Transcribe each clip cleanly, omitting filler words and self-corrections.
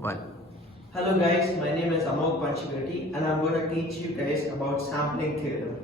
One. Hello guys, my name is Amok Panchagati and I'm going to teach you guys about sampling theorem.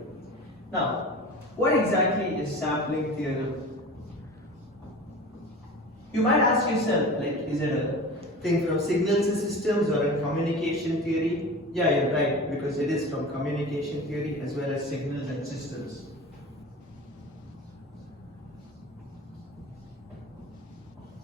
Now, what exactly is sampling theorem? You might ask yourself, is it a thing from signals and systems or in communication theory? Yeah, you're right, because it is from communication theory as well as signals and systems.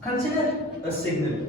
Consider a signal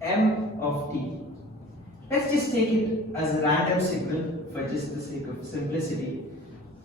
m of t. Let's just take it as a random signal for just the sake of simplicity.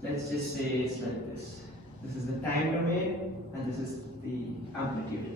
Let's just say it's like this. This is the time domain and this is the amplitude.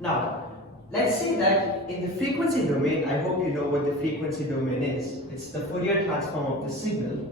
Now, let's say that in the frequency domain, I hope you know what the frequency domain is. It's the Fourier transform of the signal.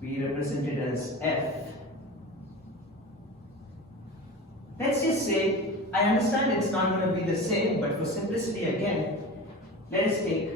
We represent it as f. Let's just say, I understand it's not going to be the same, but for simplicity again, let us take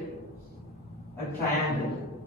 a triangle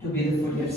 to be the Fourier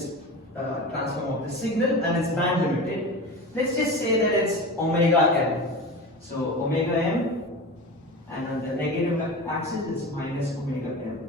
transform of the signal and it's band limited. Let's just say that it's omega m. So omega m, and on the negative axis is minus omega m.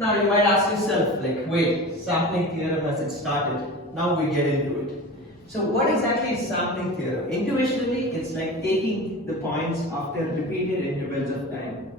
Now you might ask yourself, wait, sampling theorem has it started? Now we get into it. So what exactly is sampling theorem? Intuitionally, it's like taking the points after repeated intervals of time.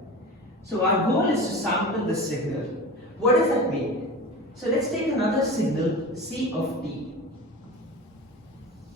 So our goal is to sample the signal. What does that mean? So let's take another signal, c of t.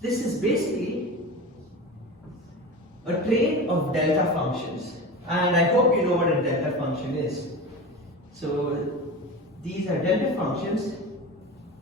This is basically a train of delta functions. And I hope you know what a delta function is. So these are delta functions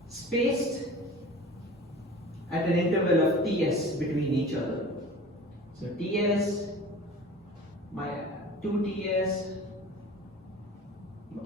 spaced at an interval of ts between each other. So ts, my 2ts,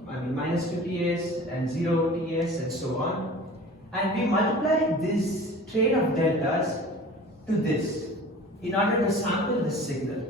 minus 2ts and 0ts and so on. And we multiply this train of deltas to this in order to sample this signal.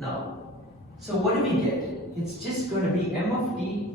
Now, so what do we get? It's just going to be m of t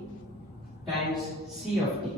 times c of t.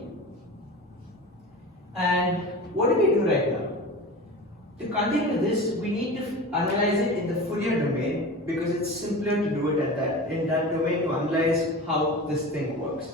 And what do we do right now? To continue this, we need to analyze it in the Fourier domain because it's simpler to do it in that domain to analyze how this thing works.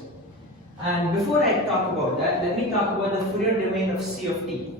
And before I talk about that, let me talk about the Fourier domain of c of t.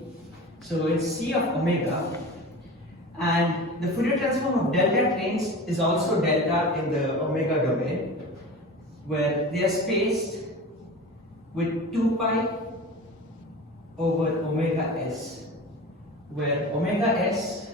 So it's c of omega, and the Fourier transform of delta trains is also delta in the omega domain, where they are spaced with 2 pi over omega s, where omega s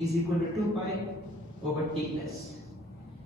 is equal to 2 pi over ts.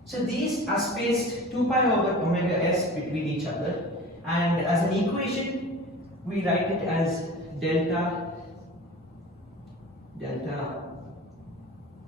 So these are spaced 2 pi over omega s between each other, and as an equation we write it as delta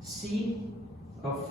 c of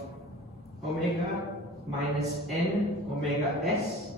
omega minus n omega s,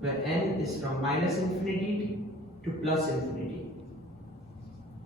where n is from minus infinity to plus infinity,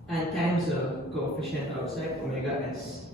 and times a coefficient outside omega s.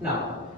Now,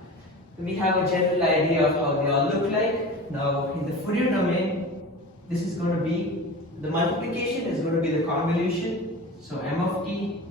we have a general idea of how they all look like. Now, in the Fourier domain, this is going to be, the multiplication is going to be the convolution. So, m of t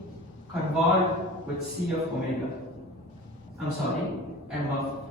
convolved with c of omega. M of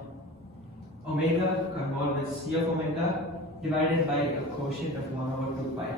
omega convolved with c of omega divided by a quotient of 1 over 2 pi.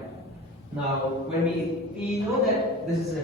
Now, when we know that this is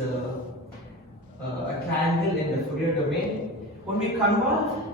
a triangle in the Fourier domain, when we convolve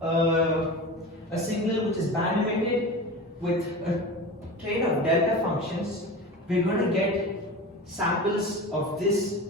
a signal which is band limited with a train of delta functions, we're going to get samples of this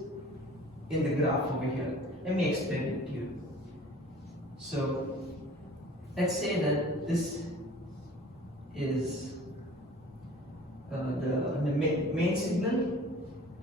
in the graph over here. Let me explain it to you. So, let's say that this is the main signal,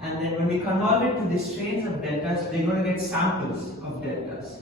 and then when we convolve it to these trains of deltas, we're going to get samples of deltas,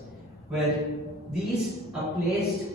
where these are placed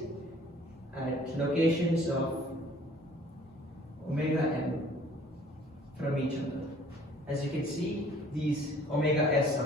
at locations of omega m from each other. As you can see, these omega s,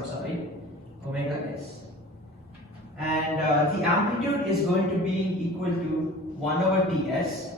and the amplitude is going to be equal to 1 over ts.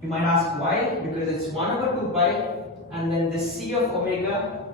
You might ask why? Because it's 1 over 2 pi, and then the c of omega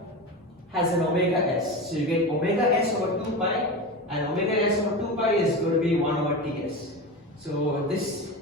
has an omega s. So you get omega s over 2 pi, and omega s over 2 pi is going to be 1 over ts. So this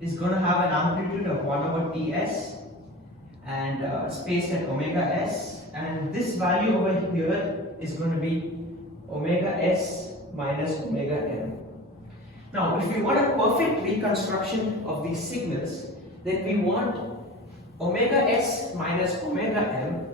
is going to have an amplitude of 1 over Ts and space at omega s, and this value over here is going to be omega s minus omega m. Now, if we want a perfect reconstruction of these signals, then we want omega s minus omega m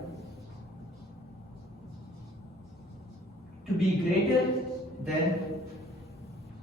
to be greater than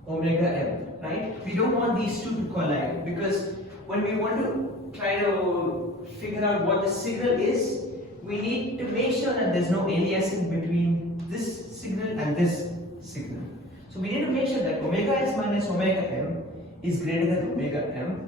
omega m, right? We don't want these two to collide, because when we want to try to figure out what the signal is, we need to make sure that there's no aliasing between this signal and this signal. So we need to make sure that omega s minus omega m is greater than omega m,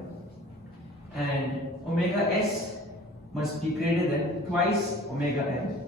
and omega s must be greater than twice omega m,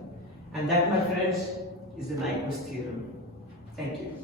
and that, my friends, is the Nyquist theorem. Thank you.